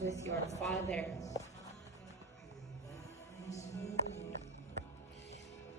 with your Father.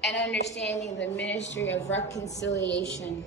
And understanding the ministry of reconciliation.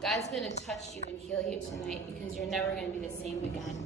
God's going to touch you and heal you tonight because you're never going to be the same again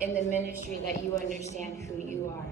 in the ministry that you understand who you are.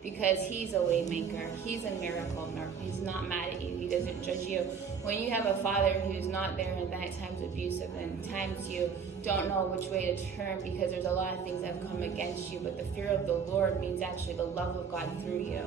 Because he's a way maker. He's a miracle maker. He's not mad at you. He doesn't judge you. When you have a father who's not there and at times abusive and times you don't know which way to turn because there's a lot of things that have come against you, but the fear of the Lord means actually the love of God through you.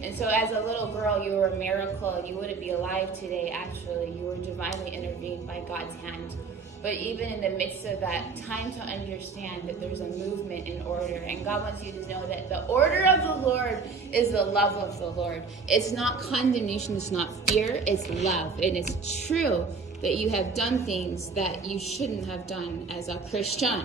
And so as a little girl, you were a miracle. You wouldn't be alive today, actually. You were divinely intervened by God's hand. But even in the midst of that, time to understand that there's a movement in order. And God wants you to know that the order of the Lord is the love of the Lord. It's not condemnation, it's not fear, it's love. And it's true that you have done things that you shouldn't have done as a Christian.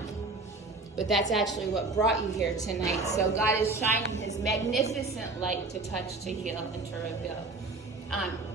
But that's actually what brought you here tonight. So God is shining his magnificent light to touch, to heal, and to reveal.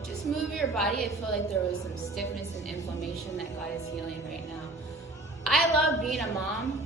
Just move your body. I feel like there was some stiffness and inflammation that God is healing right now. I love being a mom,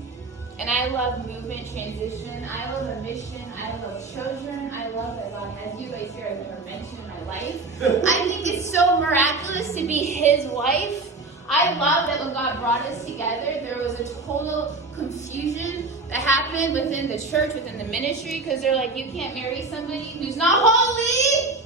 and I love movement, transition. I love a mission. I love children. I love that God has you guys here. I've never mentioned in my life. I think it's so miraculous to be his wife. I love that when God brought us together, there was a total confusion that happened within the church, within the ministry, because they're like, you can't marry somebody who's not holy.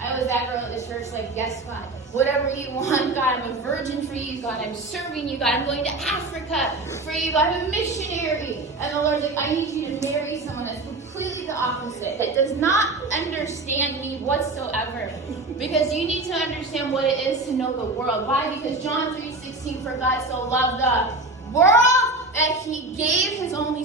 I was that girl at the church like, yes, God, whatever you want, God, I'm a virgin for you, God, I'm serving you, God, I'm going to Africa for you, God, I'm a missionary. And the Lord's like, I need you to marry someone that's completely the opposite, that does not understand me whatsoever. Because you need to understand what it is to know the world. Why? Because John 3:16, for God so loved the world that he gave his only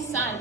son.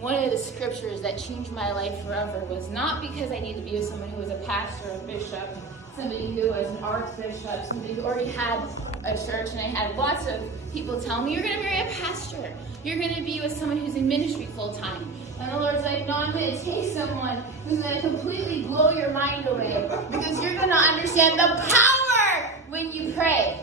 One of the scriptures that changed my life forever was not because I needed to be with someone who was a pastor, a bishop, somebody who was an archbishop, somebody who already had a church, and I had lots of people tell me, you're going to marry a pastor. You're going to be with someone who's in ministry full time. And the Lord's like, no, I'm going to take someone who's going to completely blow your mind away because you're going to understand the power when you pray,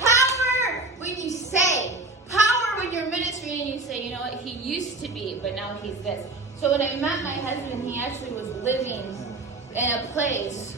power when you say, power when you're ministry and you say, you know what, he used to be, but now he's this. So when I met my husband, he actually was living in a place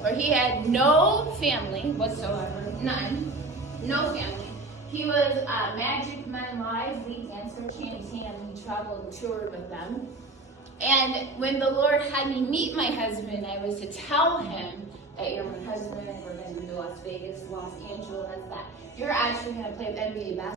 where he had no family whatsoever, none, no family. He was Magic Men Live lead dancer, chanting, and he traveled and toured with them. And when the Lord had me meet my husband, I was to tell him that you're my husband, and we're going to go to Las Vegas, Los Angeles, that you're actually going to play NBA basketball.